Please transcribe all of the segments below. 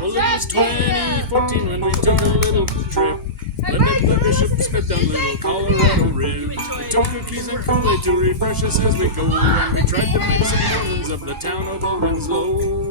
Well, it was 2014 when we took a little trip. Led up the bishop, sped down Little Colorado River. We took cookies and Kool-Aid to refresh us as we go, and we tried to make some Mormons of the town of Owenslow.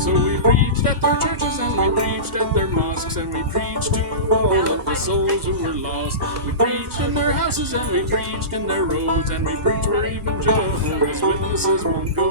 So we preached at their churches and we preached at their mosques, and we preached to all of the souls who were lost. We preached in their houses and we preached in their roads, and we preached where even Jehovah's Witnesses won't go.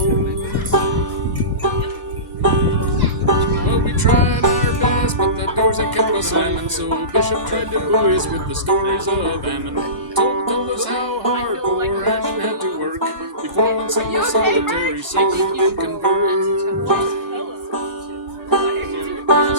Well, we tried our best, but the doors they kept us slamming. So Bishop tried to buoy us with the stories of Ammon. Told us how hard poor Ammon had to work before one single solitary soul would convert.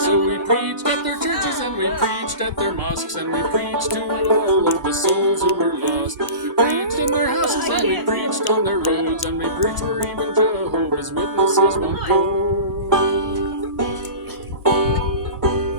So we preached at their churches and we preached at their mosques, and we preached to all of the souls who were lost. We preached in their houses and we preached on their roads, and we preached where even Jehovah's Witnesses won't go.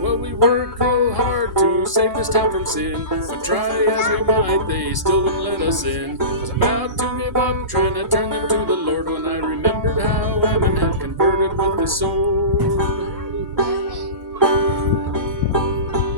Well, we worked real hard to save this town from sin, but try as we might, they still wouldn't let us in. I was about to give up trying to turn them to the Lord when I remembered how Ammon had converted with the sword.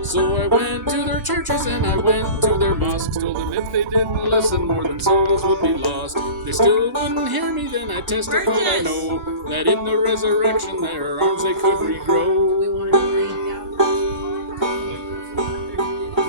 So I went to their churches and I went to their mosques, told them if they didn't listen, more than souls would be lost. They still wouldn't hear me, then I testified I know that in the resurrection their arms they could regrow.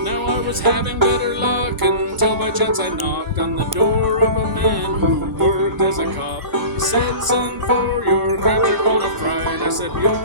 Now I was having better luck until by chance I knocked on the door of a man who worked as a cop. He said, "Son, for your crimes you're gonna fry." And I said, "Yo,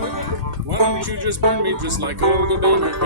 why don't you just burn me just like all the Benedict?"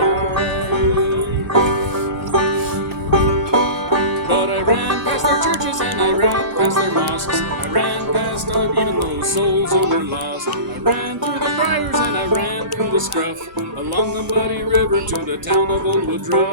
But I ran past their churches and I ran past their mosques. I ran past even those souls who were lost. I ran through the briars and I ran through the scruff, along the muddy river to the town of Old Woodruff.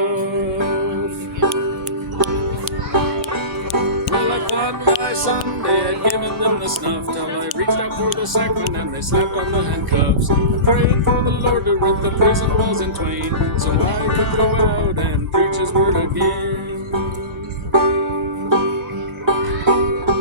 Well, I thought by Sunday I'd given them the snuff, till I reached out for the sacrament and they slapped on the handcuffs. I prayed for the Lord to rip the prison walls in twain, so I could go out and preach His word again.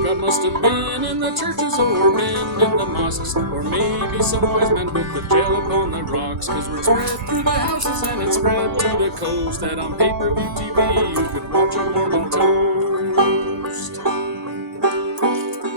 God must have been in the churches or been in the mosques, or maybe some wise men built the jail upon the rocks, 'cause we're spread through the houses and it's spread to the coast, that on pay-per-view TV you could watch a Mormon toast.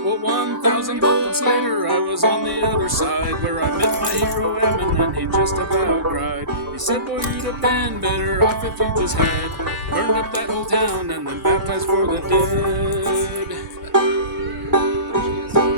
Well, 1,000 bullets later I was on the other side, where I met my hero Ammon and he just about cried. He said, "Boy, you'd have been better off if you just had burned up that whole town and then baptized for the dead."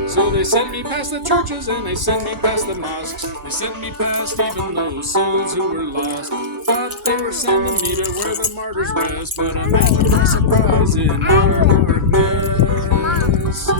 So they sent me past the churches and they sent me past the mosques. They sent me past even those souls who were lost. Thought they were sending me to where the martyrs rest, but I'm actually surprised in our darkness.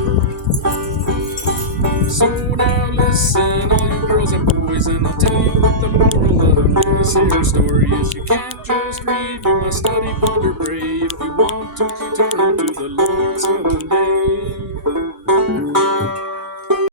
So now listen, all you girls and boys, and I'll tell you what the moral of this here story is. You can't just read, you must study, ponder, pray. If you want to